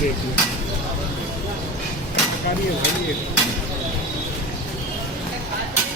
देखिए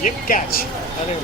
ये कैच, अरे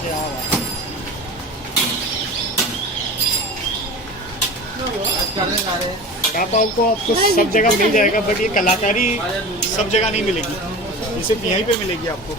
क्या बात। वड़ा पाव को आपको सब जगह मिल जाएगा, बट ये कलाकारी सब जगह नहीं मिलेगी, ये सिर्फ यहीं पे मिलेगी आपको।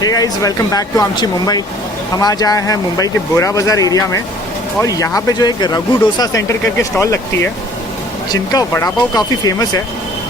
Hey guys, welcome back to आमची मुंबई। हम आज आए हैं मुंबई के बोरा बाज़ार एरिया में, और यहाँ पे जो एक रघु डोसा सेंटर करके स्टॉल लगती है, जिनका वड़ा पाव काफ़ी फेमस है।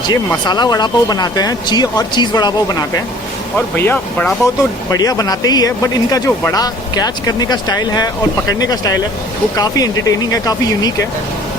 ये मसाला वड़ा पाव बनाते हैं, चीज़ वड़ा पाव बनाते हैं। और भैया वड़ा पाव तो बढ़िया बनाते ही है, बट इनका जो वड़ा कैच करने का स्टाइल है और पकड़ने का स्टाइल है वो काफ़ी एंटरटेनिंग है, काफ़ी यूनिक है।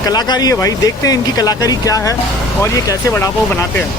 कलाकारी है भाई, देखते हैं इनकी कलाकारी क्या है और ये कैसे वड़ा पाव बनाते हैं।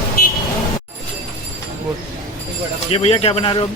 ये भैया क्या बना रहे हो?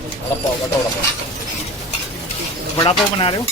वड़ा पाव बना रहे हो?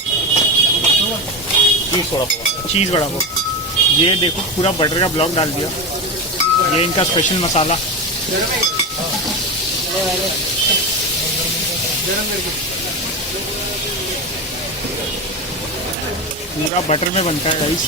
चीज़ वड़ा पाव। ये देखो पूरा बटर का ब्लॉक डाल दिया। ये इनका स्पेशल मसाला। पूरा बटर में बनता है गाइस।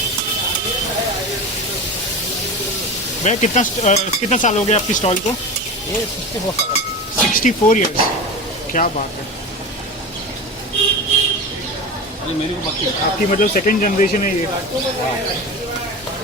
भैया कितना साल हो गया आपकी स्टॉल को? ये 64 ईयर्स। क्या बात है। मेरे को आपकी मतलब सेकंड जनरेशन है ये।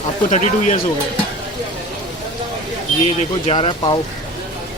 आपको 32 ईयर्स हो गए। ये देखो जा रहा है पाव,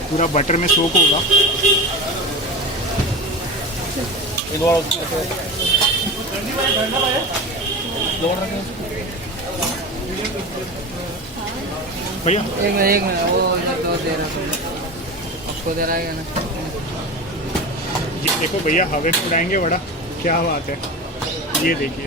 पूरा बटर में सोक होगा। भैया एक मिनट वो दो दे रहा हूँ आपको, दे रहा है ना। ये देखो भैया हवे में उड़ाएंगे वड़ा, क्या बात है। ये देखिए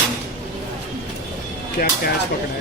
क्या कैच पकड़ा है,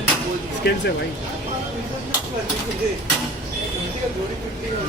स्किल से भाई।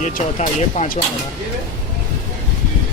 ये चौथा, ये पांचवा वड़ा।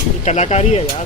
ये कलाकारी है यार,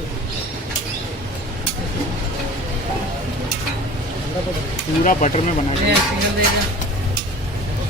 पूरा बटर में बना के।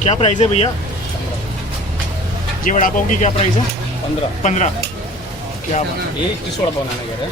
क्या प्राइस है भैया? ये वड़ा पाव की क्या प्राइस है? 15। क्या बात। ये किस वड़ा पाव बनाने का है?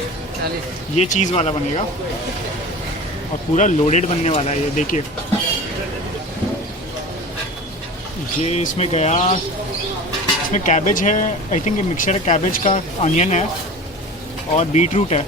ये चीज़ वाला बनेगा और पूरा लोडेड बनने वाला है। ये देखिए, ये इसमें गया, इसमें कैबेज है, आई थिंक ये मिक्सचर है कैबेज का, अनियन है और बीट रूट है।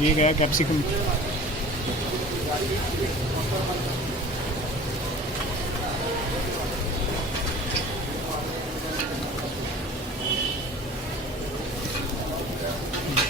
ये गया कैप्सिकम।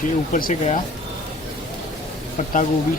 ये ऊपर से गया पत्ता गोभी।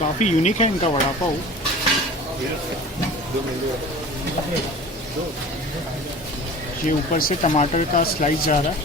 काफ़ी यूनिक है इनका वड़ा पाव। ये ऊपर से टमाटर का स्लाइस जा रहा है।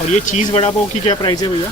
और ये चीज़ वड़ा पाव की क्या प्राइस है भैया?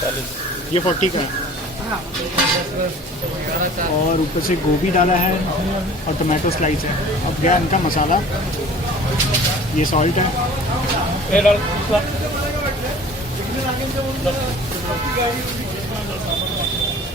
40। ये 40 का है। और ऊपर से गोभी डाला है और टमाटो स्लाइस है। अब गया इनका मसाला, ये सॉल्ट है।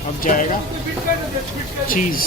अब जाएगा चीज़।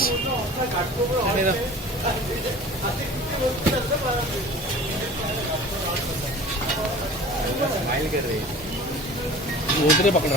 उधर पकड़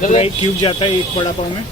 पूरा एक क्यूब जाता है एक वड़ा पाव में।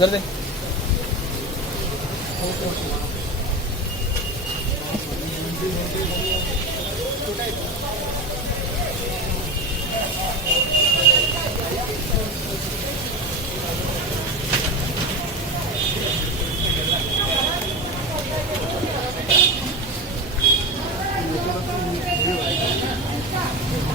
दे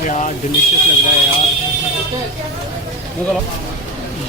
क्या डिलीशियस लग रहा है यार।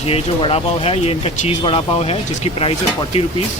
ये जो वड़ा पाव है ये इनका चीज़ वड़ा पाव है, जिसकी प्राइस है 40 रुपीज़।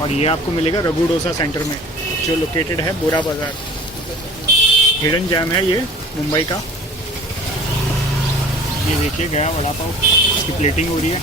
और ये आपको मिलेगा रघु डोसा सेंटर में, जो लोकेटेड है बोरा बाज़ार। हिडन जैम है ये मुंबई का। ये देखिए गया वड़ा पाव, इसकी प्लेटिंग हो रही है।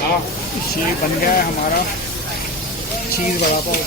हाँ, ये बन गया है हमारा चीज़ वड़ा पाव।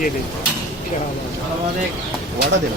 ये देखो क्या वड़ा देना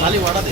खाली वड़ा